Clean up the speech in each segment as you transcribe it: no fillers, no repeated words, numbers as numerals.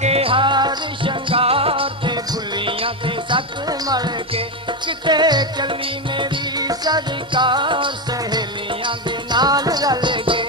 के हार शंगार ते फुलियां ते सक मल के किते चली मेरी सरकार सहेलियां दे नाल रल के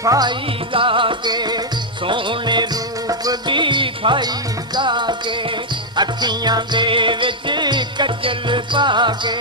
खाई लागे सोने रूप दी खाई लागे अखियां दे विच कजल पाके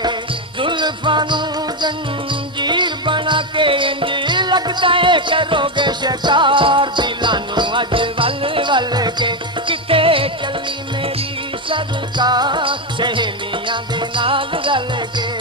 जुल्फां नूं जंजीर बना के इंज लगदा है करोगे शिकार दिलां नूं अज वल वल के किते चली मेरी सरकार सहेलियां दे नाल रल के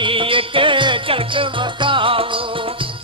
झलक वखाओ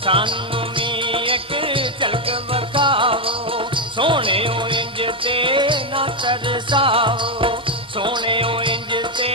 सानू नी एक झलक वखाओ सोने इंज ते ना तरसाओ सोने इंज ते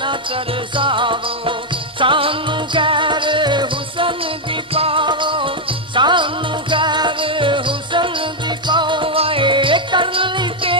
ना तरसाओ सानू खैर हुसन दी पाओ सानू खैर हुसन दी पाओ आए कर के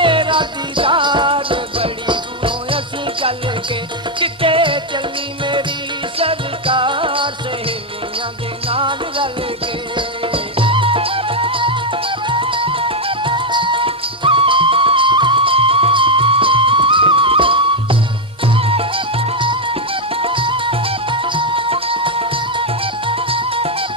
दीदार बड़ी दूरों असी चल के किते चली मेरी सरकार सहेलियां दे नाल रल के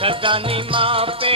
सदा नी मापे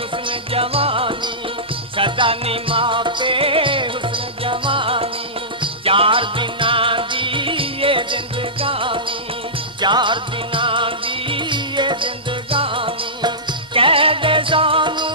हुस्न जवानी सदा नी मापे हुस्न जवानी चार दिना दी ये जिंदगानी चार दिना दी ये जिंदगानी कह दे सानू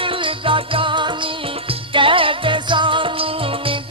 दिल दा जानी कह दे सानू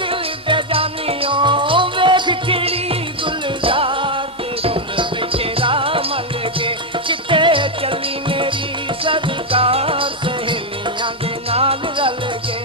दिल दे जानी ओ वेख खिड़ी गुलजार दे गुल बेचेरा मल के किते चली मेरी सरकार सहेलियां दे नाल रल के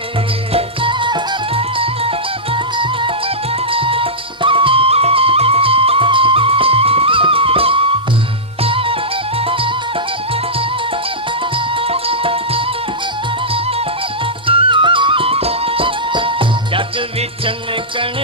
जग विचन कण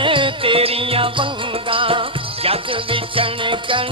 तेरियां वंगा जग विचन कण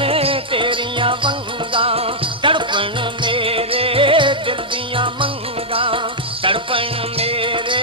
तेरियां वंगा तड़पण मेरे दिल दियां मंगा तड़पण मेरे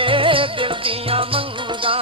दिल दियां मंगा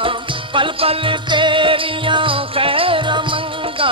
पल पल तेरियां खैर मंगा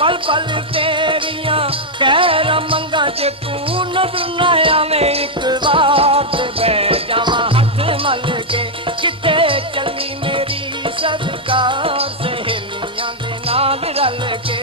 पल पल तेरियां खैर मंगा जे तू नजर ना आवे एक बात बह जावां हथ मल के किते चली मेरी सरकार सहेलियां दे नाल रल के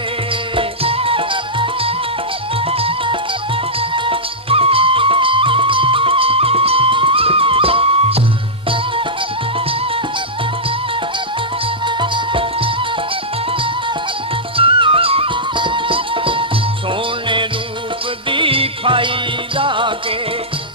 सोने रूप दी खाई लाके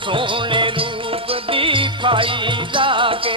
सोने रूप दी खाई लाके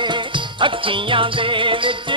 अखियां दे विच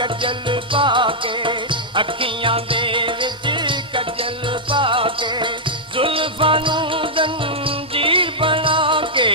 कजल पाके अखियां दे विच कजल पाके जुल्फां नूं जंजीर बना के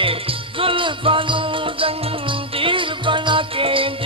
जुल्फां नूं जंजीर बना के इंज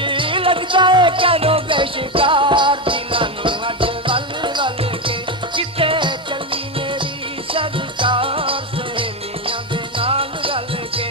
लगदा है करोगे शिकार दिलां नूं अज वल वल के किते चली मेरी सरकार सहेलियां दे नाल रल के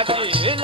अज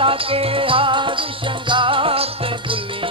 लाके हार शंगार ते फुलियां